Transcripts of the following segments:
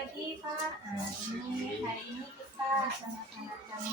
pagi Pak. Nah, ini hari ini kita melaksanakan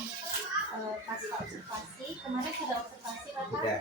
pasca observasi. Kemarin sudah observasi Bapak? Sudah.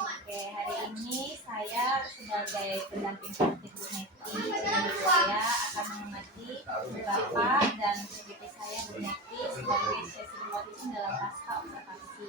Oke, hari ini saya sebagai pendamping praktik Bu Neti, saya akan mengamati Bapak dan PDP saya Bu Neti sebagai sesi monitoring dalam pasca observasi.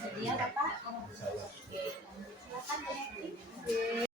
Sedia Bapak? Oke, lanjut silakan Bu Neti.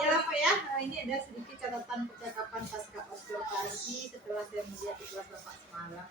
Ya Pak ya, ini ada sedikit catatan percakapan pasca observasi setelah saya melihat di kelas Bapak semalam.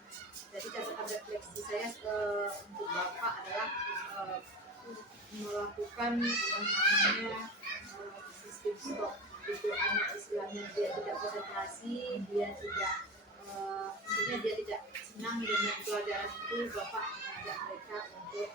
Jadi catatan refleksi saya untuk Bapak adalah melakukan yang namanya sistem stop. Itu anak istilahnya dia tidak konsentrasi, dia tidak maksudnya dia tidak senang dengan pelajaran itu. Bapak mengajak mereka untuk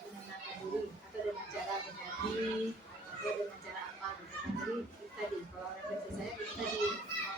menenangkan diri atau dengan cara menyanyi atau dengan cara apa gitu. Jadi tadi kalau refleksi saya itu tadi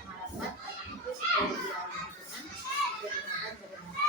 mengharapkan anak itu supaya dia lebih tenang, dia dengarkan bagaimana.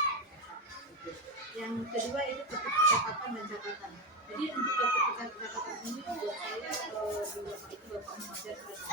Yang kedua itu topik percakapan dan catatan. Jadi untuk topik percakapan ini buat saya di Bapak itu Bapak mengajar dengan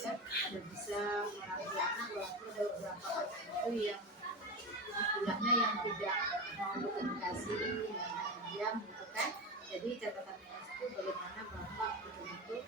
ya ada bisa merangkul anak walaupun ada beberapa anak itu yang istilahnya yang tidak mau berkomunikasi yang diam gitu kan. Jadi catatannya itu bagaimana Bapak betul-betul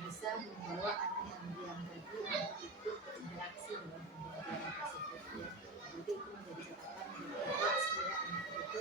bisa membawa anak yang diam tadi untuk ikut berinteraksi dalam pembelajaran tersebut ya. Jadi itu menjadi catatan bagi Bapak supaya anak itu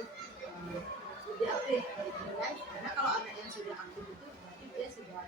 lebih aktif gitu kan. Karena kalau anak yang sudah aktif itu berarti dia sudah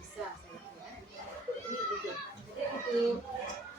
bisa saya kira. Ini gitu. Jadi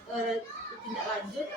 untuk tindak lanjut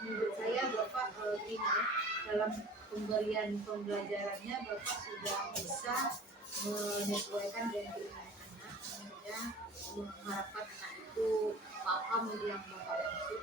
menurut saya Bapak ini ya, dalam pemberian pembelajarannya Bapak sudah bisa menyesuaikan dengan keinginan anak, maksudnya mengharapkan anak itu paham yang Bapak maksud.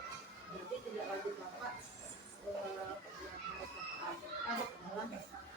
Jadi tidak lanjut Bapak yang harus Bapak lakukan adalah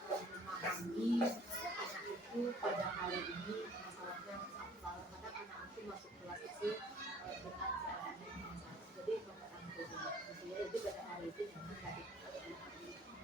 memahami anak itu pada hari ini masalahnya apa. Kadang anak itu masuk kelas itu dengan keadaan yang masalah. Jadi Bapak tampil gitu ya. Jadi pada hari itu yang tadi.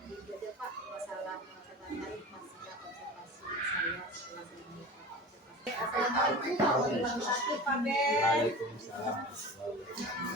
Jadi aja Pak masalah catatan pasca observasi saya setelah saya melihat Bapak observasi. Assalamualaikum warahmatullahi wabarakatuh Pak Ben. Waalaikumsalam.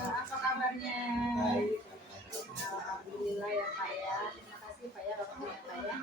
Apa kabarnya? Baik. Alhamdulillah ya Pak ya. Terima kasih Pak ya waktunya Pak ya.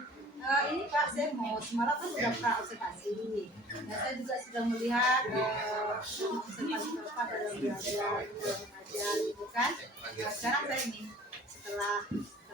Ini Pak saya mau semalam kan sudah pernah observasi. Nah saya juga sudah melihat observasi Bapak dalam belajar mengajar gitu kan. Nah, sekarang saya ini setelah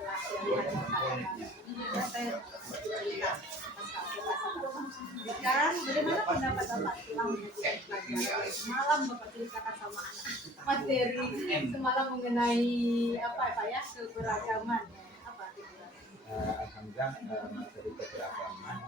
saya lihat Bapak ya, saya cerita pasca observasi Bapak. Sekarang bagaimana pendapat Bapak setelah mengajar pelajaran semalam Bapak ceritakan sama anak materi semalam mengenai apa Pak ya keberagaman apa kira-kira? Alhamdulillah materi keberagaman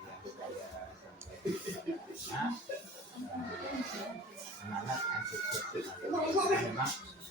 yang saya sampaikan kepada anak-anak antusias sekali. Memang kita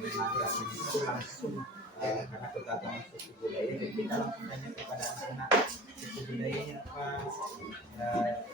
mengajarkan itu langsung karena keberagaman suku budaya. Jadi kita langsung tanya kepada anak-anak suku budayanya apa.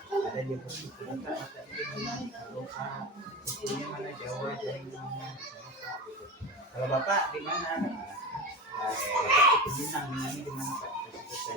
Ada dia bersuku apa itu memang doa sukunya mana Jawa Jawa gitu. Kalau Bapak di mana? Bapak Minang Minangnya di mana Pak?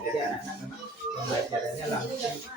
Jadi anak-anak memang pembelajarannya langsung itu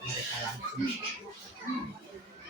mereka langsung.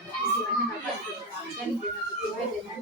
Istilahnya Bapak juga menerangkan dengan sesuai dengan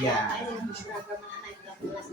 Iya. yang beragaman anak itu dalam kelas.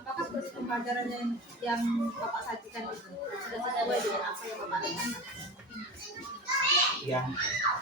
Apakah proses pembelajaran yang Bapak sajikan itu sudah sesuai dengan apa yang Bapak rencanakan? Yang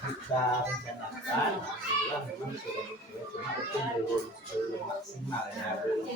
kita rencanakan alhamdulillah memang sudah sesuai, cuma itu belum maksimal ya, belum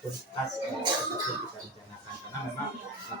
tuntas seperti yang kita rencanakan karena memang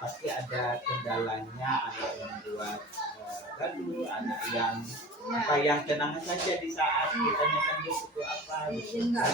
pasti ada kendalanya, anak yang buat gaduh, anak yang apa yang tenang saja di saat ditanyakan dia suku apa gitu kan,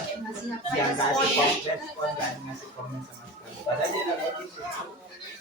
yang nggak respon, nggak ngasih komen sama sekali. Padahal dia kalau di situ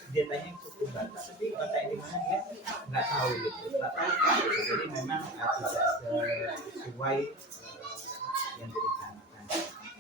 dia tanya suku Batak, tapi Batak di mana dia nggak tahu gitu, nggak tahu Pak gitu. Jadi memang tidak sesuai yang direncanakan.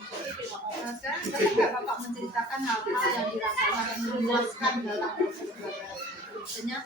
Nah, sekarang nggak Bapak menceritakan hal-hal yang dirasakan dan memuaskan dalam proses pembelajaran? Misalnya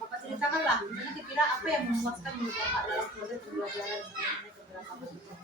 Bapak ceritakanlah, misalnya kira-kira apa yang memuaskan menurut Bapak dalam proses pembelajaran mengenai keberagaman itu?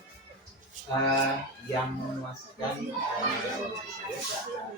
Yang memuaskan saya saat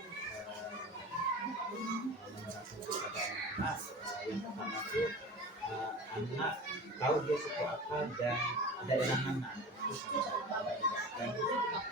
menerapkan kepada anak yang pertama itu anak tahu dia suka apa dan daerah mana itu sama-sama kita libatkan